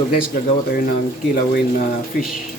So guys, gagawa tayo ng kilawin na fish.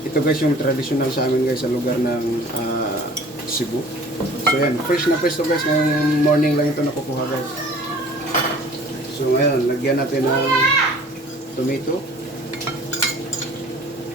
Ito guys yung traditional sa amin guys sa lugar ng Cebu. So yan, fresh to guys. Ngayong morning lang ito nakukuha guys. So ngayon, lagyan natin ng tomato,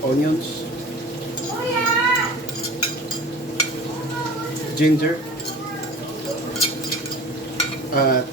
onions, ginger, at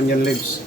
onion leaves.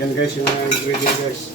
Yan guys yung mga ingredient guys.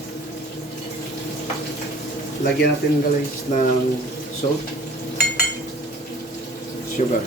Lagyan natin guys ng salt, sugar,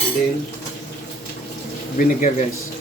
and then vinegar guys.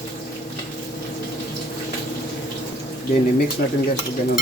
Then i-mix natin guys pag ganun.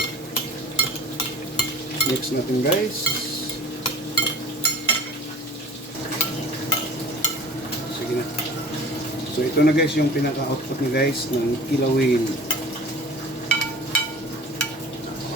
Mix natin guys. Sige na. So ito na guys yung pinaka-output ni guys ng kilawin.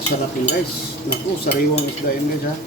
Sarap yun guys. Naku, sariwang isda yun guys ha.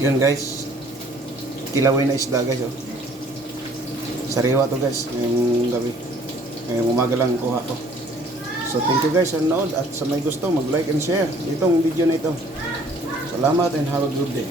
Yun guys. Kilawin na isda guys oh. Sariwa to guys. Ngayong gabi. Ngayong umaga lang kuha ko. So thank you guys sa nanood at sa may gusto mag-like and share itong video na ito. Salamat and have a good day.